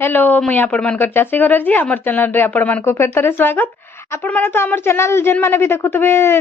Hello मुई आपण मानकर चासी घर जी आमर चैनल रे आपण मानको फेर थरे स्वागत। आपण माने तो आमर चैनल जेन माने भी देखुतबे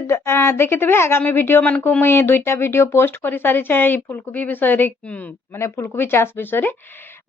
देखितबे आगामी वीडियो मानको मुई दुईटा वीडियो पोस्ट करि सारी छे ई फुलकोबी विषय रे माने फुलकोबी चाष विषय रे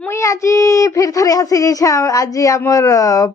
मुई आज फिर थरे आसी जाई छे आज आमर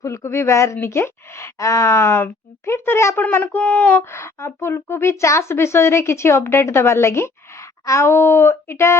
फुलकोबी बाहर निके फिर थरे आपण मानको फुलकोबी चाष विषय रे किछि अपडेट दबार लगी आउ इटा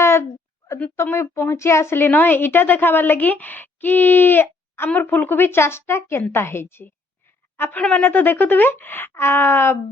तो मुई पहुंची आसली न इटा देखाबार लगी कि आमर फुलकोबी चाषटा केनता ହେଇଛି आपण माने तो देखुतबे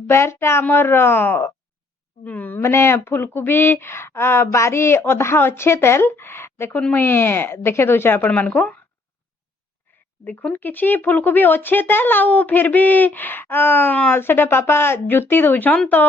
बेरटा आमर माने फुलकोबी बारी अधा अच्छे तेल देखुन मुई देखे दउछे आपण मानको देखुन किछि फुलकोबी अच्छे तेल आउ फिर भी सेटा पापा जुती दउछन तो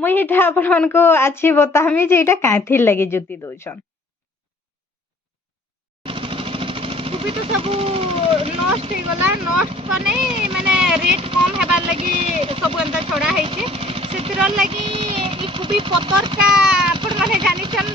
मुई इटा आपण मानको आछि बतामी जे इटा काथि लागि जुती दउछन फुलकोबी तो सब नष्ट हो गला नष्ट कने माने रेट कम हेबार लगी सब एंता छड़ा हेचे सेतिर लगी ई कोबी पतर का आपण माने जानि छन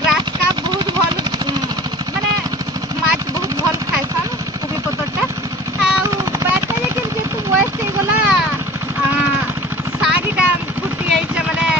ग्रास का बहुत भल माने माछ बहुत भल खाइसन कोबी पतरटा आउ बाटा जे जेतु वेस्ट हो गला सारीटा फुटी आइছে माने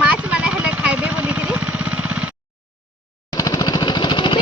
माछ माने हेले खाइबे बोली करी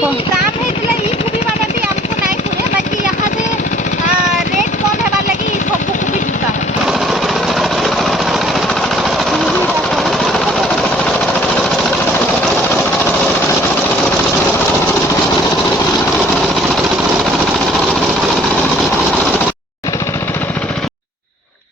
कोबी दाम हेतले ई कोबी माने भी हमको नाही करे बाकी यहाँ से रेट कम हेबार लगी सब कोबी जुता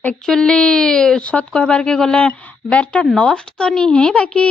एक्चुअली सत कहबार के गले बेरटा नष्ट तो नहीं है बाकी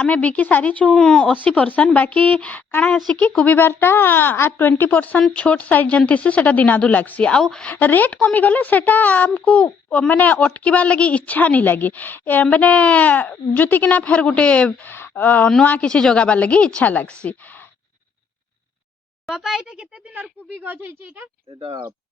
आमे बिकी सारी छु 80% बाकी काना हेसी कि कोबी बेरटा आ 20% छोट साइज जंती से सेटा दिनादु लागसी आउ रेट कमी गले सेटा हमको माने अटकीबार लगी इच्छा नहीं लगी माने जुती किना फेर गुटे नुआ किसी जगाबार लगी इच्छा लागसी बाबा एटा केते दिन और कोबी गछ है एटा এটা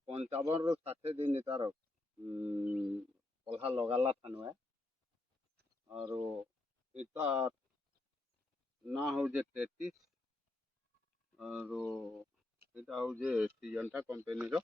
55 ରୁ 60 ଦିନ ତାର ପଲ୍ହା ଲଗାଲା ଥାନୁଏ ଆରୁ ଏଟା ନା ହଉଛେ 33 ଆରୁ ଏଟା ହଉଛେ ସିଜନଟା कंपनीର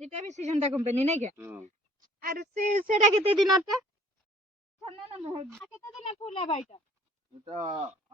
एटा भी सीजनटा कंपनी नहीं के ହଁ अरे सेटा केते दिन अटा छन्ना ना मोह केते दिन फूल है भाईटा ଏଟା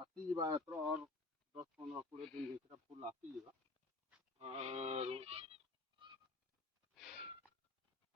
ଆସିଯିବା ଏଥର 10-15-20 ଦିନ ଭିତରେ ଫୁଲ ଆସିଯିବା ଆରୁ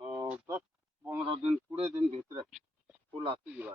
10-15 ଦିନ 20 ଦିନ ଭିତରେ ଫୁଲ ଆସିଯିବା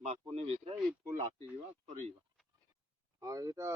ମାକୁନି ଭିତରେ ଏଇ ଫୁଲ ଆସିଯିବା ସରିଯିବା ଏଇଟା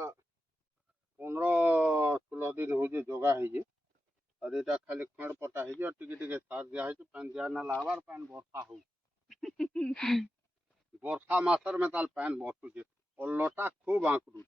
15-16 ଦିନ ହଉଛି ଯୋଗା ହେଇଛି और एटा खाली खंड पटा है और टिके टिके सार दिया है पानी दिया ना लावार पानी वर्षा हो वर्षा मासर में ताल पानी बसुचे और लटा खूब आंकड़ू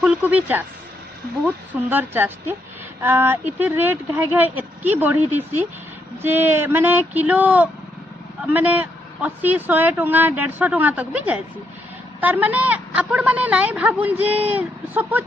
फुलकोबी चाष बहुत सुंदर चाष टे इते रेट घाए घाए एतकी बढ़ी दिसी जे माने किलो माने 80-100 टंगा 150 टंगा तक भी जाएसी तार माने आपण माने नाई भाबुन जे सपोज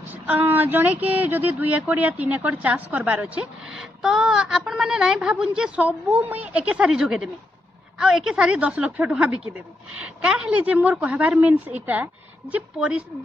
जणे के जदि 2 एकड़ या 3 एकड़ चाष करबार अछि तो आपण माने नाई भाबुन जे सबु मुई एके सारी जोगे देमी आ एके सारी 10 लाख टका बिकी देमी का हेले जे मोर कहबार मीन्स इटा जे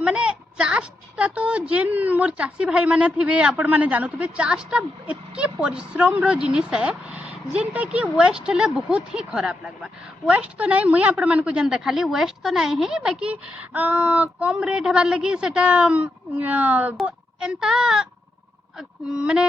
माने चाषटा तो जेन मोर चासी भाई माने थिबे आपण माने जानुथिबे चाषटा एतकी परिश्रम रो जिनिस है जेनटा कि वेस्ट हेले बहुत ही खराब लगवा वेस्ट तो नहीं मुई आपण मानको जन देखाली वेस्ट तो नहीं है बाकी कम रेट हेबार लगी सेटा एंता माने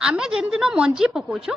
आमे जेन दिन मंजी पकोछु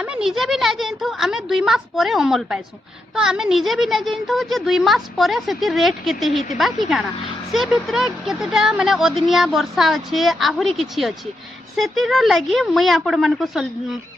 आमे निजे भी ना जानथु आमे 2 मास परे अमल पाइसु तो आमे निजे भी ना जानथु जे 2 मास परे सेति रेट केते हितिबा कि काना से भितरे केतेटा माने अदनिया वर्षा अछि आहुरी किछि अछि सेतिर लागि मुई आपण मानको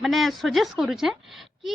माने सजेस्ट करू छे कि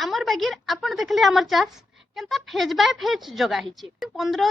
हमर बागिर आपण देखले हमर चाष केनता फेज बाय फेज जगह हिची 15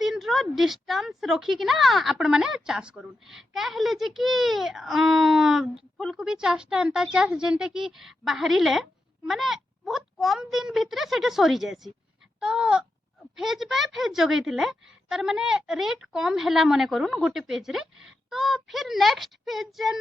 दिन रो डिस्टेंस रखी कि ना आपण माने चाष करू का हेले जे कि फुलकोबी चाषटा एंता चाष जेनटा कि बाहरिले माने बहुत कम दिन भितरे सेटा सरी जायसी तो फेज बाय फेज जगै थिले तार माने रेट कम हैला मने करून गोटे पेज रे तो फिर नेक्स्ट पेज जन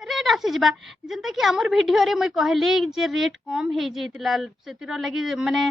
रेट आसी जिबा जेंता कि हमर वीडियो रे मुई कहली जे रेट कम हे जेतिला सेतिर लगी माने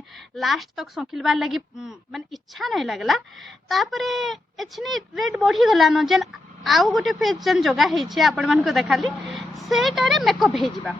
लास्ट तक संखिलबार लगी माने इच्छा नहीं लागला तापरे एछनी रेट बढ़ी गला न जेन आउ गोटे फेज जेन जगह हे छे आपण मन को देखाली सेटारे मेकअप हे जिबा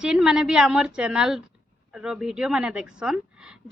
जिन माने भी आमर चैनल रो वीडियो माने देखसन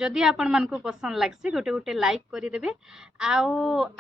जदि आपण मन को पसंद लागसी गोटे गोटे लाइक करिदेबे आउ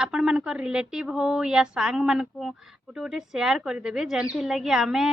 आपण मन को रिलेटिव हो या सांग मन को गोटे गोटे शेयर करिदेबे जेंथि लागि आमे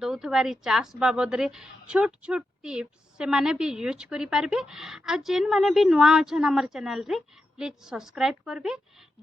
दउथबारी चास बाबद रे छोट छोट टिप्स से माने भी यूज करि पारबे आ जेन माने भी नुआ अछन हमर चैनल रे प्लीज सब्सक्राइब करबे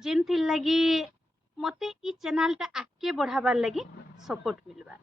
जेंथि लागि मते ई चैनल टा आके बढ़ाबार लागि सपोर्ट मिलबा।